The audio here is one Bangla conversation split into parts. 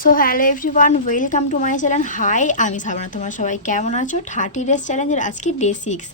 So hello everyone, welcome to my channel. Hi, আমি সাবনা। তোমরা সবাই কেমন আছো? 30 ডেজ চ্যালেঞ্জের আজকে ডে 6।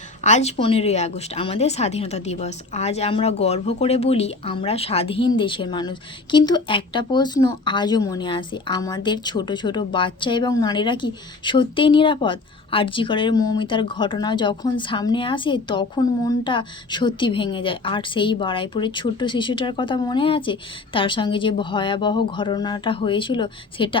আজ 15ই আগস্ট, আমাদের স্বাধীনতা দিবস। আজ আমরা গর্ব করে বলি আমরা স্বাধীন দেশের মানুষ। কিন্তু একটা প্রশ্ন আজও মনে আসে, আমাদের ছোট ছোট বাচ্চা এবং নারীরা কি সত্যিই নিরাপদ? আরজি করের মৌমিতার ঘটনা যখন সামনে আসে তখন মনটা সত্যি ভেঙে যায়। আর সেই বারুইপুরের ছোট্ট শিশুটার কথা মনে আছে? তার সঙ্গে যে ভয়াবহ ঘটনাটা হয়েছিল সেটা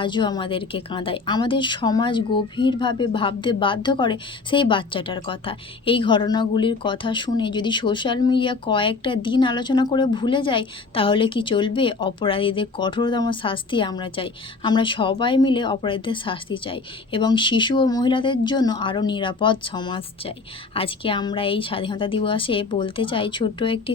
আজও আমাদেরকে কাঁদায়। আমাদের সমাজ গভীরভাবে ভাবতে বাধ্য করে সেই বাচ্চাটার কথা। এই ঘটনাগুলির কথা শুনে যদি সোশ্যাল মিডিয়া কয়েকটা দিন আলোচনা করে ভুলে যায় তাহলে কি চলবে? অপরাধীদের কঠোরতম শাস্তি আমরা চাই। আমরা সবাই মিলে অপরাধীদের শাস্তি চাই এবং শিশু ও মহিলাদের জন্য আরও নিরাপদ সমাজ চাই। আজকে আমরা এই স্বাধীনতা দিবসে বলতে চাই ছোট্ট একটি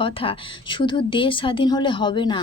কথা, শুধু দেশ স্বাধীন হলে হবে না,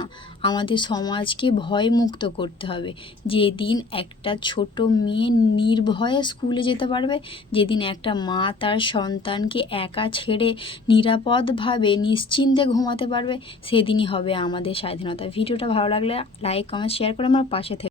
আমাদের সমাজকে ভয়মুক্ত করতে হবে। যেদিন একটা ছোট মেয়ে নির্ভয়ে স্কুলে যেতে পারবে, যেদিন একটা মা তার সন্তানকে একা ছেড়ে নিরাপদভাবে নিশ্চিন্তে ঘুমাতে পারবে, সেদিনই হবে আমাদের স্বাধীনতা। ভিডিওটা ভালো লাগলে লাইক কমেন্ট শেয়ার করে আমার পাশে থেকে